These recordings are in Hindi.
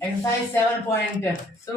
एक्सरसाइज 7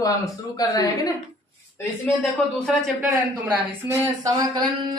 हम शुरू कर रहे हैं कि ना। तो इसमें देखो दूसरा चैप्टर है तुम्हारा, इसमें समाकलन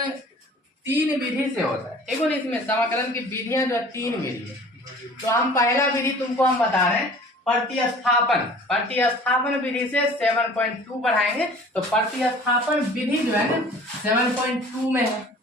3 विधि से होता है, ठीक है ना। इसमें समाकलन की विधियां जो है 3 विधि है। तो हम पहला विधि तुमको हम बता रहे हैं प्रतिस्थापन विधि से 7.2 बढ़ाएंगे। तो प्रतिस्थापन विधि जो है ना 7.2 में है,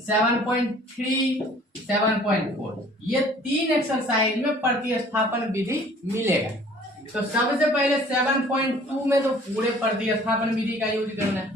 7.3, 7.4 ये 3 एक्सरसाइज में प्रतिस्थापन विधि मिलेगा। तो सबसे पहले 7.2 में तो पूरे प्रतिस्थापन विधि का यूज करना है,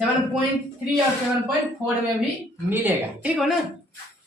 7.3 और 7.4 में भी मिलेगा, ठीक हो ना।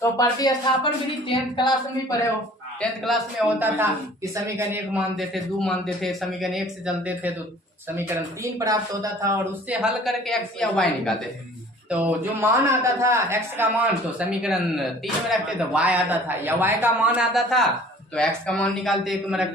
तो प्रतिस्थापन विधि 10th क्लास में भी पढ़े हो। 10th क्लास में होता था कि समीकरण 1 मानते थे, 2 मानते थे, समीकरण 1 से चलते थे तो समीकरण 3 प्राप्त होता था और उससे हल करके एक्स या वाई निकालते थे। तो जो मान आता था एक्स का मान तो समीकरण 3 में रखते थे, वाई आता था, या वाई का मान आता था तो एक्स का मान निकालते एक में है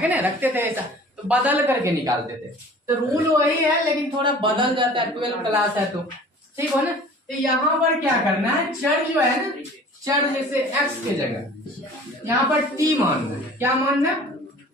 कि नहीं, रखते थे ऐसा, तो बदल करके निकालते थे। तो रूल वही है लेकिन थोड़ा बदल जाता है, 12th क्लास है तो ठीक हो ना। तो यहाँ पर क्या करना है, चर जो है ना, चर जैसे एक्स के जगह यहाँ पर टी मानना है। क्या मानना,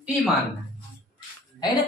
टी मानना है ना।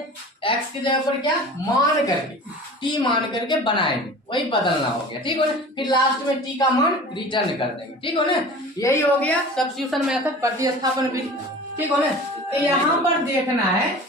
एक्स की जगह पर क्या मान करके टी मान करके बनाएंगे, वही बदलना हो गया, ठीक हो ना। फिर लास्ट में टी का मान रिटर्न कर देंगे, ठीक हो ना। यही हो गया सब्स्टिट्यूशन मेथड, प्रतिस्थापन विधि, ठीक हो ना। तो यहाँ पर देखना है,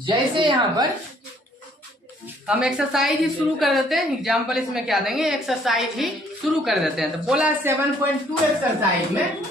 जैसे यहाँ पर हम एक्सरसाइज ही शुरू कर देते हैं, एग्जाम्पल इसमें क्या देंगे, एक्सरसाइज ही शुरू कर देते हैं। तो बोला 7.2 एक्सरसाइज में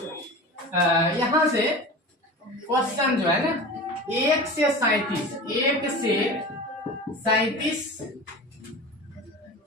यहाँ से क्वेश्चन जो है ना 1 से 37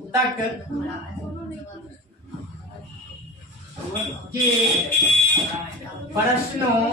तक के प्रश्नों में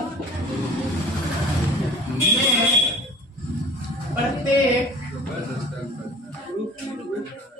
प्रत्येक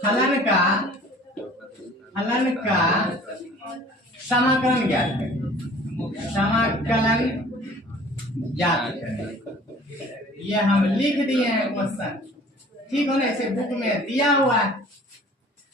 फलन का समाकलन ज्ञात करें, समाकलन ज्ञात करें। ये हम लिख दिए हैं क्वेश्चन, ठीक हो ना, ऐसे बुक में दिया हुआ है।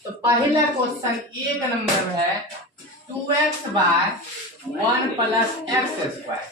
तो पहला क्वेश्चन 1 नंबर है 2x by 1 plus x square.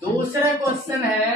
दूसरा क्वेश्चन है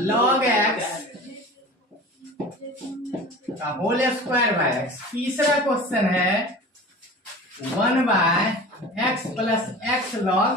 log x का होल स्क्वायर बाय एक्स। तीसरा क्वेश्चन है 1 by x plus x log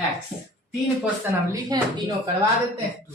x. 3 question हम लिखे, तीनों करवा देते हैं,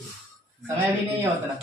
समय भी नहीं है उतना।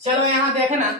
चलो यहाँ देखना,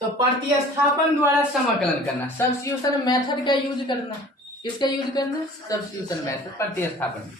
तो प्रतिस्थापन द्वारा समाकलन करना, सब्स्टिट्यूशन मेथड का यूज करना। किसका यूज करना, सब्स्टिट्यूशन मेथड, प्रतिस्थापन।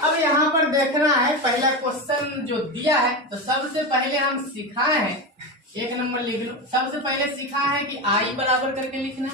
अब यहाँ पर देखना है पहला क्वेश्चन जो दिया है, तो सबसे पहले हम सिखाए हैं, 1 नंबर लिख लो। सबसे पहले सिखाया है कि आई बराबर करके लिखना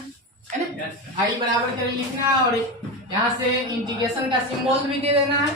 है ना, आई बराबर करके लिखना, और यहाँ से इंटीग्रेशन का सिंबल भी दे देना है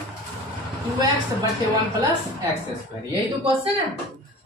2x बटे 1 प्लस एक्स स्क्वायर, यही तो क्वेश्चन है।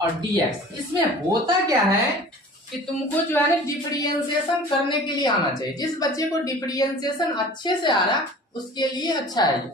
और dx, इसमें होता क्या है कि तुमको जो है ना डिफरेंशिएशन करने के लिए आना चाहिए। जिस बच्चे को डिफरेंशिएशन अच्छे से आ रहा उसके लिए अच्छा है,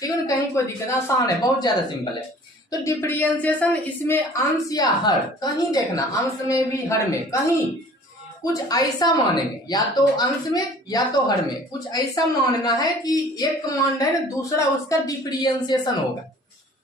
ठीक है ना, कहीं कोई दिक्कत, आसान है, बहुत ज्यादा सिंपल है। तो डिफरेंशिएशन इसमें अंश या हर, कहीं देखना अंश में भी हर में, कहीं कुछ ऐसा मानेंगे, या तो अंश में या तो हर में, कुछ ऐसा मानना है कि एक मान है ना दूसरा उसका डिफरेंशिएशन होगा,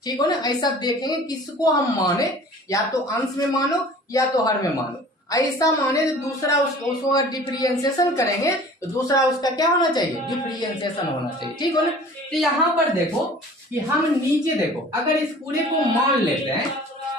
ठीक हो ना। ऐसा देखेंगे किसको हम माने, या तो अंश में मानो या तो हर में मानो, ऐसा माने तो दूसरा उसका डिफरेंशिएशन करेंगे तो दूसरा उसका क्या होना चाहिए, डिफरेंशिएशन होना चाहिए, ठीक हो ना। तो यहाँ पर देखो कि हम नीचे देखो, अगर इस पूरे को मान लेते हैं,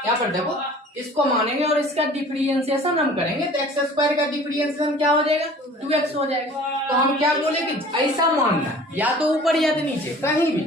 यहाँ पर देखो इसको मानेंगे और इसका डिफरेंशिएशन हम करेंगे तो एक्स स्क्वायर का डिफरेंशिएशन क्या हो जाएगा, 2x हो जाएगा। तो हम क्या बोले कि ऐसा मानना, या तो ऊपर या तो नीचे, कहीं भी,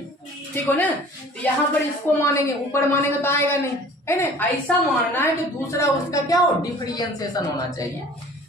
ठीक हो ना। तो यहाँ पर इसको मानेंगे, ऊपर मानेंगे तो आएगा नहीं, है ना। ऐसा मानना है कि दूसरा उसका क्या हो, डिफरेंशिएशन होना चाहिए।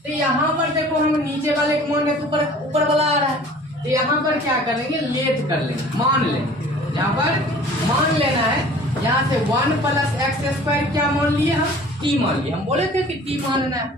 तो यहाँ पर देखो हम नीचे वाले को मान रहे तो ऊपर वाला आ रहा है, तो यहाँ पर क्या करेंगे, लेट कर लेंगे, मान लेंगे, यहाँ पर मान लेना है। यहाँ से 1 प्लस एक्स स्क्वायर क्या मान लिए हम, टी मान लिए, हम बोले थे कि टी मानना है,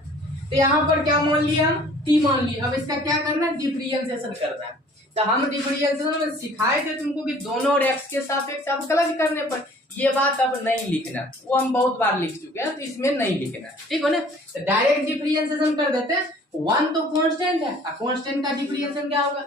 तो यहाँ पर क्या मान लिया हम, टी मान लिया। अब इसका क्या करना है, डिफरेंशिएशन करना है। तो हम डिफरेंशिएशन में सिखाए थे तुमको कि दोनों और एक्स के सापेक्ष अवकलन करने पर, ये बात अब नहीं लिखना, वो हम बहुत बार लिख चुके हैं, तो इसमें नहीं लिखना, ठीक हो ना। तो डायरेक्ट डिफरेंशिएशन कर देते हैं। 1 तो कांस्टेंट है, कांस्टेंट का डिफरेंशिएशन क्या होगा,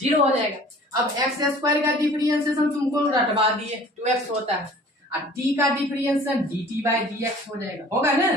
0 हो जाएगा। अब एक्स स्क्वायर का डिफरेंशिएशन तुमको रटवा दिए, 2x होता है। और टी का डिफरेंशिएशन dt बाय dx हो जाएगा, होगा ना।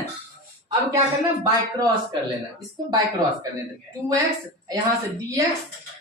अब क्या करना, बाय क्रॉस कर लेना, इसको बाय क्रॉस कर लेना, 2x यहाँ से dx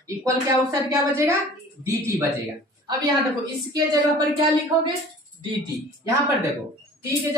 इक्वल क्या उस साइड क्या बचेगा, dt बचेगा। अब यहाँ देखो इसके जगह पर क्या लिखोगे, dt। यहाँ पर देखो t की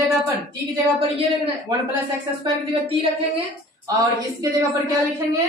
जगह पर ये रखना, 1 प्लस एक्स स्क्वायर की जगह t रख लेंगे और इसके जगह पर क्या लिखेंगे,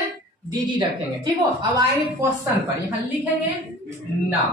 dt रखेंगे, ठीक हो। अब आएंगे क्वेश्चन पर, यहाँ लिखेंगे नाउ।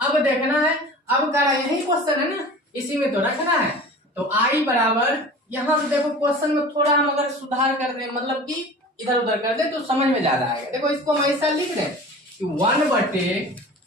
अब देखना है, अब करा यही क्वेश्चन है ना, इसी में तो रखना है। तो आई बराबर, यहाँ से देखो क्वेश्चन में थोड़ा हम अगर सुधार कर दें, मतलब कि इधर उधर कर दे तो समझ में ज्यादा आएगा। देखो इसको हम ऐसा लिख दें कि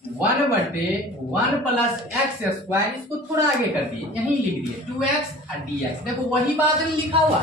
1/1 प्लस एक्स स्क्वायर, इसको थोड़ा आगे कर दिए, यही लिख दिए 2x और dx। देखो वही बात नहीं लिखा हुआ,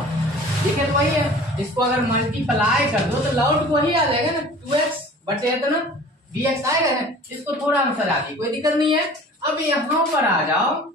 लिखे तो वही है, इसको अगर मल्टीप्लाई कर दो तो लौट वही आ जाएगा ना, 2x बटे इतना dx आएगा ना। इसको थोड़ा हम सजा दिए, कोई दिक्कत नहीं है। अब यहाँ पर आ जाओ,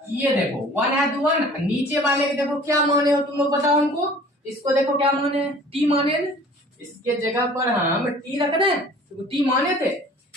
ये देखो 1 है तो 1, नीचे वाले के देखो क्या माने हो तुम लोग बताओ हमको, इसको देखो क्या माने, t माने, इसके जगह पर हम t रख दें, तो t माने थे,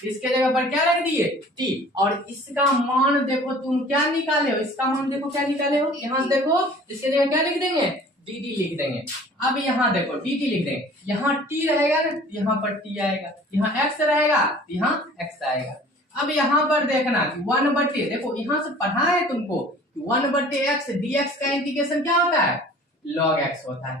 इसके जगह पर क्या रख दिए, t। और इसका मान देखो तुम क्या निकाले हो, इसका मान देखो क्या निकाले हो, यहाँ देखो इसके जगह क्या लिख देंगे, dt लिख देंगे। अब यहाँ देखो dt लिख देंगे, यहाँ t रहेगा ना, यहाँ पर t आएगा, यहाँ x रहेगा, यहाँ x आएगा। अब यहाँ पर देखना कि 1/, देखो यहाँ से पढ़ा है तुमको 1/x dx का इंटीग्रेशन क्या होता है, log x होता है,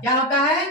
क्या होता है,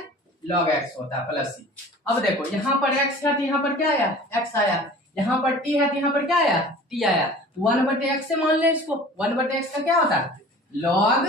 log x होता है प्लस c। अब देखो यहाँ पर x है तो यहाँ पर क्या आया, x आया, यहाँ पर t है तो यहाँ पर क्या आया, t आया। 1/x से मान ले इसको, 1/x का क्या होता है, log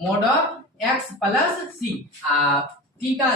mod of x plus c। c का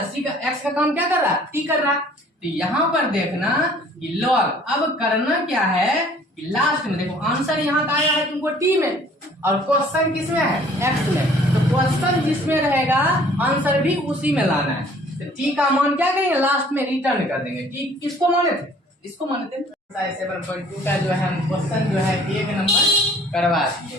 x का काम क्या कर रहा है, t कर रहा है। तो यहाँ पर देखना कि लॉग, अब करना क्या है कि लास्ट में देखो आंसर यहाँ का आया है तुमको t में, और क्वेश्चन किस में है, x में। तो क्वेश्चन जिसमें रहेगा आंसर भी उसी में लाना है। तो t का मान क्या करेंगे, लास्ट में रिटर्न कर देंगे। t किसको माने थे, इसको माने थे। 7.2 का जो है हम क्वेश्चन जो है 1 नंबर करवा दिए।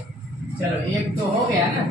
चलो एक तो हो गया ना।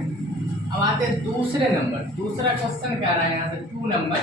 अब आते हैं दूसरे नंबर, दूसरा क्वेश्चन कह रहा है यहाँ से 2 नंबर,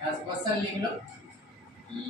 यहाँ से क्वेश्चन लिख लो,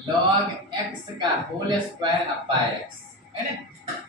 log x का होल स्क्वायर अपाई x है ना।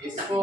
इसको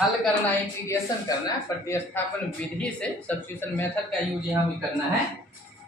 हल करना, इंटीग्रेशन करना है प्रतिस्थापन विधि से, सब्स्टिट्यूशन मेथड का यूज यहाँ भी करना है।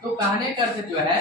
तो कहने का अर्थ जो है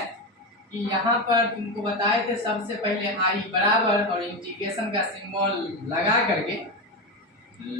कि यहाँ पर तुमको बताए थे सबसे पहले आई बराबर और इंटीग्रेशन का सिंबल लगा करके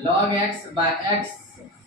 log x बाय x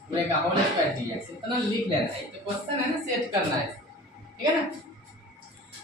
पूरे का होल स्क्वायर dx, इतना लिख लेना है। तो क्वेश्चन है ना, सेट करना है, ठीक है ना।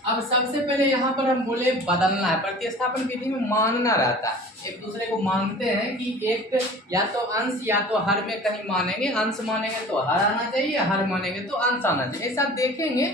अब सबसे पहले यहाँ पर हम बोले बदलना है, प्रतिस्थापन विधि में मानना रहता है, एक दूसरे को मानते हैं कि एक या तो अंश या तो हर में कहीं मानेंगे, अंश मानेंगे तो हर आना चाहिए, हर मानेंगे तो अंश आना चाहिए। ऐसा देखेंगे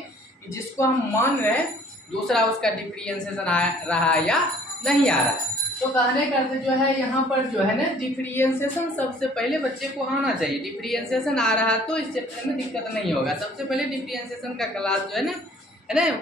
कि जिसको हम मान रहे हैं दूसरा उसका डिफरेंशिएशन आ रहा है या नहीं आ रहा है। तो कहने का अर्थ जो है यहाँ पर जो है ना, डिफरेंशिएशन सबसे पहले बच्चे को आना चाहिए। डिफरेंशिएशन आ रहा तो इस चैप्टर में दिक्कत नहीं होगा। सबसे पहले डिफरेंशिएशन का क्लास जो है ना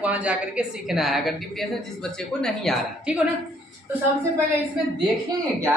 वहाँ जाकर के सीखना है, अगर डिफरेंशिएशन जिस बच्चे को नहीं आ रहा, ठीक हो ना। तो सबसे पहले इसमें देखेंगे क्या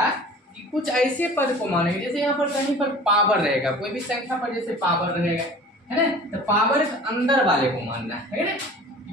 कि कुछ ऐसे पद को मानेंगे, जैसे यहाँ पर कहीं पर पावर रहेगा, कोई भी संख्या पर जैसे पावर रहेगा है ना, तो पावर के अंदर वाले को मानना है ना।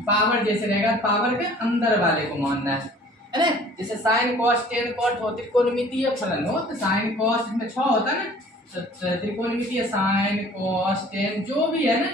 पावर जैसे रहेगा पावर के अंदर वाले को मानना है ना। जैसे साइन कॉस टेन कॉट हो, त्रिकोणमितीय फलन हो, तो साइन कॉस इसमें 6 होता है ना, तो त्रिकोणमितीय साइन कॉस टेन जो भी है ना,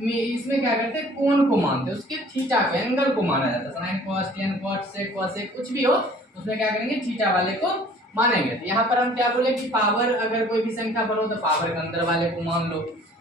इसमें क्या करते हैं, कोण को मानते हैं, उसके थीटा को, एंगल को माना जाता है। Sine cos tan cot sec cosec कुछ भी हो उसमें क्या करेंगे, थीटा वाले को मानेंगे। तो यहाँ पर हम क्या बोले कि पावर अगर कोई भी संख्या पर हो तो पावर के अंदर वाले को मान लो,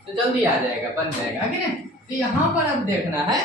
तो जल्दी आ जाएगा, बन जाएगा, है ना। तो यहाँ पर अब देखना है,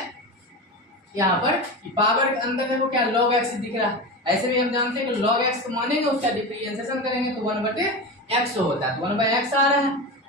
यहाँ पर कि पावर के अंदर देखो क्या log x दिख रहा है। ऐसे भी हम जानते हैं कि log x मानेंगे उसका डिफरेंशिएशन करेंगे तो 1/x होता है, तो 1/x आ रहा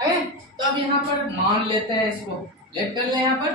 है। तो अब यहाँ पर मान लेते हैं, इसको लेट कर ले, यहाँ पर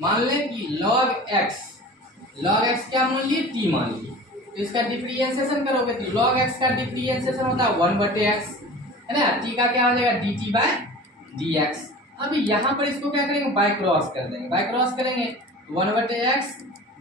मान ले कि log x क्या मान लिए, t मान लिए, तो इसका डिफरेंशिएशन करोगे तो log x का डिफरेंशिएशन होता है 1/x है ना, t का क्या हो जाएगा dt बाय dx। अब यहाँ पर इसको क्या करेंगे, बाय क्रॉस कर देंगे, बाय क्रॉस करेंगे 1/x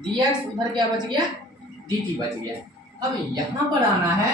dx, उधर क्या बच गया, dt बच गया। अब यहाँ पर आना है,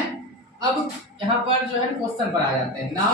अब यहाँ पर जो है क्वेश्चन पर आ जाते हैं ना।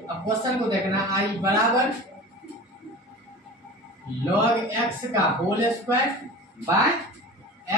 अब क्वेश्चन को देखना, आई बराबर log x का whole square by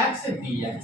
x dx।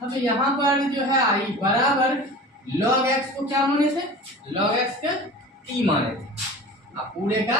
अब यहाँ पर जो है आई बराबर लॉग एक्स को क्या माने थे, लॉग एक्स का टी माने थे, अब पूरे का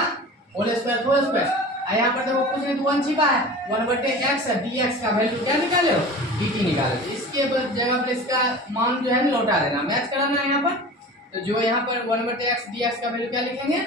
होल स्क्वायर। यहाँ पर देखो कुछ नहीं तो 1 छिपा है, 1/x डी एक्स का वैल्यू क्या निकाले हो, डी टी निकाले। इसके जगह पर इसका मान जो है ना लौटा देना, मैच कराना है यहाँ पर। तो जो यहाँ पर 1/x डी एक्स का वैल्यू क्या लिखेंगे,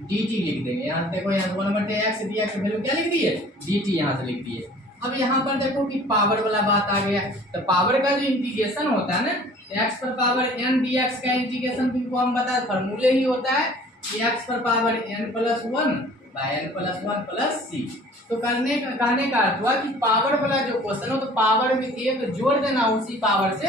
डी टी लिख देंगे। यहाँ देखो यहाँ 1/x डी एक्स का वैल्यू क्या लिख दिए, डी टी यहाँ से लिख दिए। अब यहाँ पर देखो कि पावर वाला बात आ गया, तो पावर का जो इंटीग्रेशन होता है ना, एक्स पर पावर एन डी एक्स का इंटीग्रेशन तुमको हम बताए फॉर्मूले ही होता है कि एक्स पर power N plus 1 by N plus 1 plus C. तो कहने का अर्थ हुआ कि पावर वाला जो क्वेश्चन हो तो पावर में एक जोड़ देना, उसी पावर से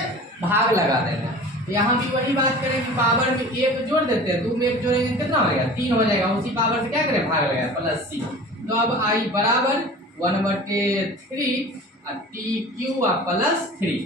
भाग लगा देना। यहाँ भी वही बात करें कि पावर में एक जोड़ देते हैं, 2 में 1 जोड़ेंगे कितना हो जाएगा, 3 हो जाएगा, उसी पावर से क्या करें भाग लगाएगा प्लस सी। तो अब आई बराबर 1/3 टी क्यू प्लस 3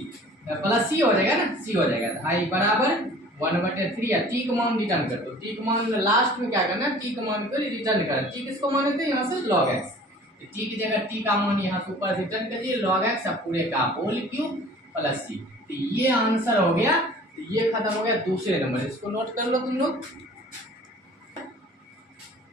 प्लस सी हो जाएगा ना, सी हो जाएगा। तो आई बराबर 1/3 टी का मान रिटर्न कर दो। टी का मान लास्ट में क्या करना, टी का मान को रिटर्न करना। टी किसको माने थे, यहाँ से लॉग एक्स, टी की जगह टी का मान यहाँ से ऊपर रिटर्न करिए, लॉग एक्स पूरे का होल क्यूब प्लस सी। तो ये आंसर हो गया। तो ये खत्म हो गया दूसरे नंबर, इसको नोट कर लो तुम लोग।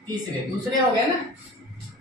दूसरे हो गए ना।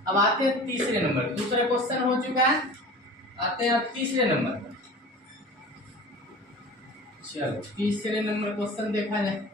अब आते हैं तीसरे नंबर, दूसरा क्वेश्चन हो चुका है, आते हैं अब तीसरे नंबर पर। चलो तीसरे नंबर क्वेश्चन देखा जाए।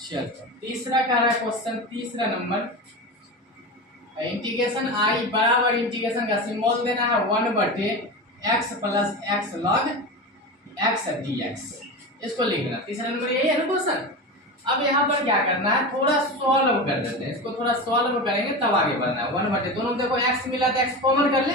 चलो तीसरा कह रहा है क्वेश्चन, तीसरा नंबर, इंटीग्रेशन आई बराबर इंटीग्रेशन का सिंबल देना है 1/x plus x log x D x, इसको लिखना। तीसरा नंबर यही है ना क्वेश्चन। अब यहाँ पर क्या करना है, थोड़ा सॉल्व कर देते हैं इसको, थोड़ा सॉल्व करेंगे तब आगे बढ़ना है। 1/, दोनों देखो x मिला तो x कॉमन कर ले,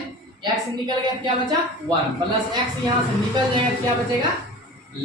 x निकल गया क्या बचा 1 प्लस x यहाँ से निकल जाएगा क्या बचेगा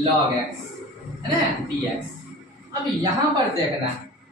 log x है ना dx। अब यहाँ पर देखना,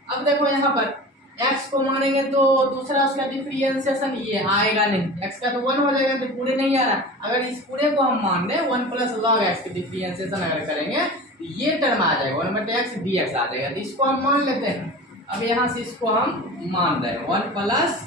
अब देखो यहाँ पर x को मानेंगे तो दूसरा उसका डिफरेंशिएशन ये आएगा नहीं, x का तो 1 हो जाएगा तो पूरे नहीं आ रहा। अगर इस पूरे को हम मान लें 1 प्लस log x की डिफरेंशिएशन अगर करेंगे तो ये टर्म आ जाएगा 1/x dx आ जाएगा। तो इसको हम मान लेते हैं। अब यहाँ से इसको हम मान रहे हैं 1 प्लस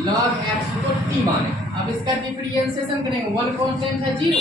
log x को t माने। अब इसका डिफरेंशिएशन करेंगे, 1 कांस्टेंट है 0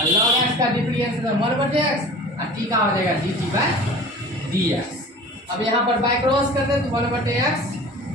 और log x का डिफरेंशिएशन 1/x और t का हो जाएगा dt बाय dx। अब यहाँ पर बाय क्रॉस कर दे तो 1/x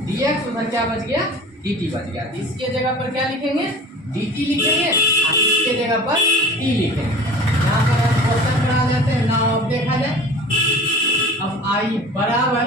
dx, उधर क्या बच गया dt बच गया। तो इसके जगह पर क्या लिखेंगे dt लिखेंगे और इसके जगह पर t लिखेंगे। यहाँ पर हम क्वेश्चन बना देते हैं ना, अब देखा जाए। अब आई बराबर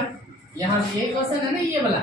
यहाँ से ये क्वेश्चन है ना ये वाला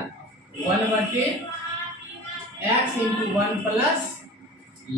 1/x into 1 plus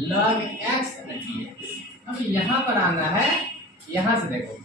log x dx। अब यहाँ पर आना है, यहाँ से देखो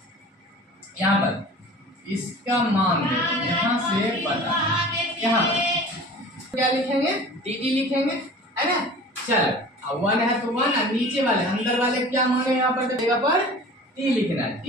यहाँ पर इसका मान देखो, यहाँ से बता यहाँ पर क्या लिखेंगे dt लिखेंगे है ना। चल अब 1 है तो 1 और नीचे वाले अंदर वाले क्या माने, यहाँ पर जगह पर t लिखना है t,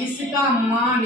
इसका मान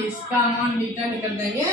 रिटर्न कर देंगे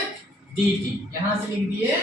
dt, यहाँ से लिख दिए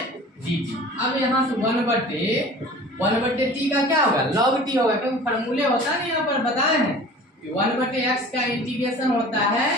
dt। अब यहाँ से 1/t का क्या होगा log t होगा, क्योंकि फॉर्मूले होता है ना यहाँ पर बताए हैं कि 1/x का इंटीग्रेशन होता है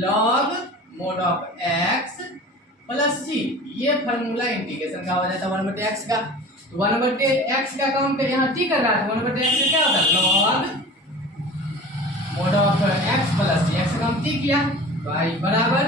log mod of x plus c। ये फॉर्मूला इंटीग्रेशन का हो जाता है 1/x का। 1/x का काउंट यहाँ t कर रहा है, 1/x का क्या होता है log mod of x plus c, x का हम t किया तो आई बराबर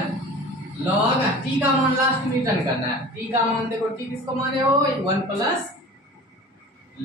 log t का मान लास्ट में रिटर्न करना है। t का मान देखो t किसको माने हो 1 plus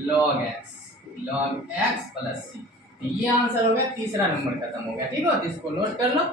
log x plus c। ये आंसर हो गया, तीसरा नंबर खत्म हो गया। ठीक हो, इसको नोट कर लो।